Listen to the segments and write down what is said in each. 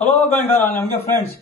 हॅलो गोंयकार आनी आमगे फ्रेंड्स,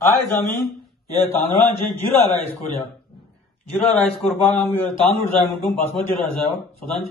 आयज आमी हे तांदळांचे जिरा रायस करूया. जिरा रायस करपाक आमगे तांदूळ जाय म्हणटून बासमती रायस जाय सदांच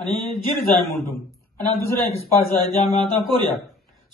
आनी जीर जाय म्हणटून आनी दुसरें एक स्पायस जाय ते आमी आतां करूया.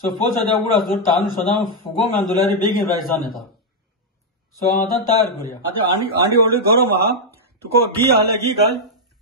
सो फर्स्ट सद्या उगडास जर तांदूळ सदां फुगोवंक घालून बेगीन रायस जावन येता. सो हांव आतां तयार करूया. आतां आंडी व्हडली गरम आहा. तुका घी जाल्यार घी घाल.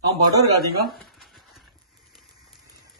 हांव बटर घाल तिका.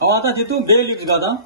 हांव आतां तितून बे लिव्स घालता.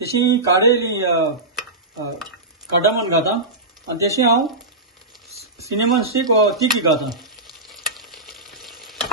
तशी काडयली कार्डमम घालता आनी तशी हांव सिनेमन स्टीक तिकी घालता.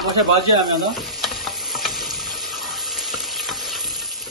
अशें भाजी आमी आतां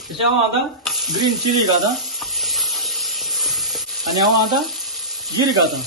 तशें हांव आतां ग्रीन चिली घालता आनी हांव आतां जीर घालता.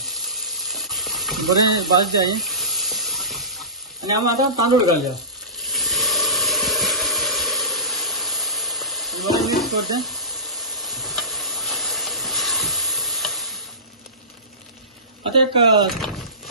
बरें भाजता ही आनी हांव आतां तांदूळ घालया. बरें मिक्स करता. आता एक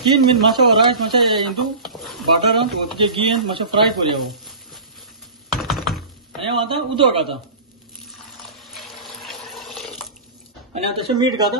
3 मिनट मातसो रायस मातशें हितून बटरान म्हणजे घीन मातशें फ्राय करूया. आनी हांव आतां उदक घालता आनी हांव तशें मीठ घालता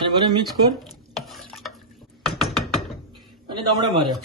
आनी बरें मिक्स कर आनी दामडे मारया.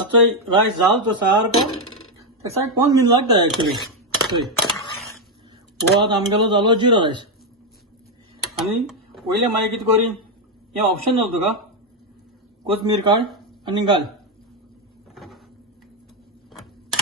आतां रायस जालो तो सारको ताका 5 मिनट लागता एक्चुअली. हो आतां आमगेलो जालो जिरा रायस. आनी वयले मागीर कितें करी हें ऑप्शनल तुका. कोथमीर काड आनी घाल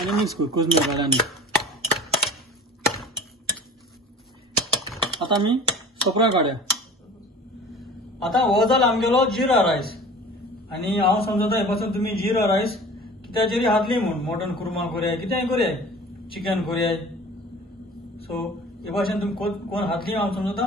आनी मिक्स कर. कोथमीर घाल आनी आतां आमी सोपरा काडया. आतां हो जालो आमगेलो जिरा रायस. आनी हांव समजता हे पासून तुमी जिरा रायस कित्याचेरी हातली म्हूण मटन कुर्मा करया कितेंय करया चिकन करया. सो हे भाशेन तुमी कोण हातली हांव समजता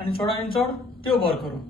आनी चड त्यो बरो करूं.